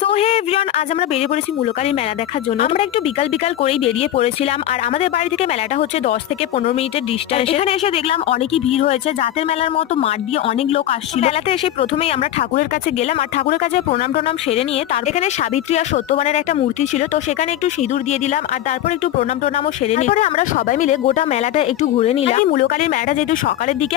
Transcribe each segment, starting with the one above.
So hey everyone, আজ আমরা বেরিয়ে পড়েছি মূলকালীর মেলা দেখার জন্য। আমরা একটু বিকাল বিকাল করেই বেরিয়ে পড়েছিলাম, আর আমাদের বাড়ি থেকে মেলাটা হচ্ছে 10 থেকে 15 মিনিটের ডিস্টেন্স। এখানে এসে দেখলাম অনেকই ভিড় হয়েছে, জাতের মেলার মতো মাঠ দিয়ে অনেক লোক আসছিল। মেলাতে এসে প্রথমেই আমরা ঠাকুরের কাছে গেলাম, আর ঠাকুরের কাছে প্রণাম টনাম সেরে নিয়ে তার এখানে সাবিত্রী আর সত্যবানের একটা মূর্তি ছিল, তো সেখানে একটু সিঁদুর দিয়ে দিলাম, আর তারপর একটু প্রণাম টনামও সেরে নিই। তারপরে আমরা সবাই মিলে গোটা মেলাটা একটু ঘুরে নিলাম। এই মূলকালীর মেলাটা যেহেতু সকালের দিকে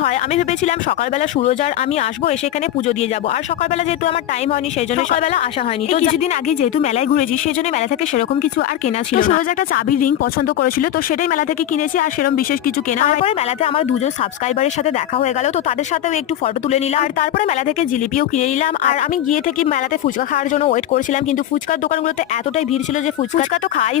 হয়, আমি ভেবেছিলাম সকালবেলা সুরজ আর আমি আসবো, এসে এখানে পুজো দিয়ে যাবো। আর সকালবেলা যেহেতু আমার টাইম হয়নি, সেই জন্য সকালবেলা আসা হয়নি। তো কিছুদিন আগে যেহেতু মেলায় ঘুরেছি, সেই জন্য মেলা থেকে সেরকম কিছু আর কেনা ছিল না। সুরজ একটা চাবির রিং পছন্দ করেছিল, তো সেটাই মেলা থেকে কিনেছি, আর সেরকম বিশেষ কিছু কেনা হয়। তারপরে মেলাতে আমার দুজন সাবস্ক্রাইবারের সাথে দেখা হয়ে গেল, তো তাদের সাথেও একটু ফটো তুলে নিলাম। আর তারপরে মেলা থেকে জিলিপিও কিনে নিলাম। আর আমি গিয়ে থেকে মেলাতে ফুচকা খাওয়ার জন্য ওয়েট করেছিলাম, কিন্তু ফুচকার দোকানগুলোতে এতটাই ভিড় ছিল যে ফুচকা তো খাওয়াই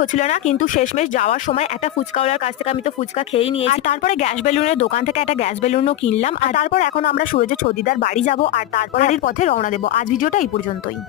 হচ্ছিল না। কিন্তু শেষমেশ যাওয়ার সময় একটা ফুচকাওয়ালার কাছ থেকে আমি তো ফুচকা খেয়েই নিয়েছি। আর তারপরে গ্যাস বেলুনের দোকান থেকে একটা গ্যাস বেলুনও কিনলাম। আর তারপর এখন আমরা সুরজের ছদিদার বাড়ি যাব, আর তারপরে পথে রওনা দেবো। আজ ভিডিওটা এই পর্যন্তই।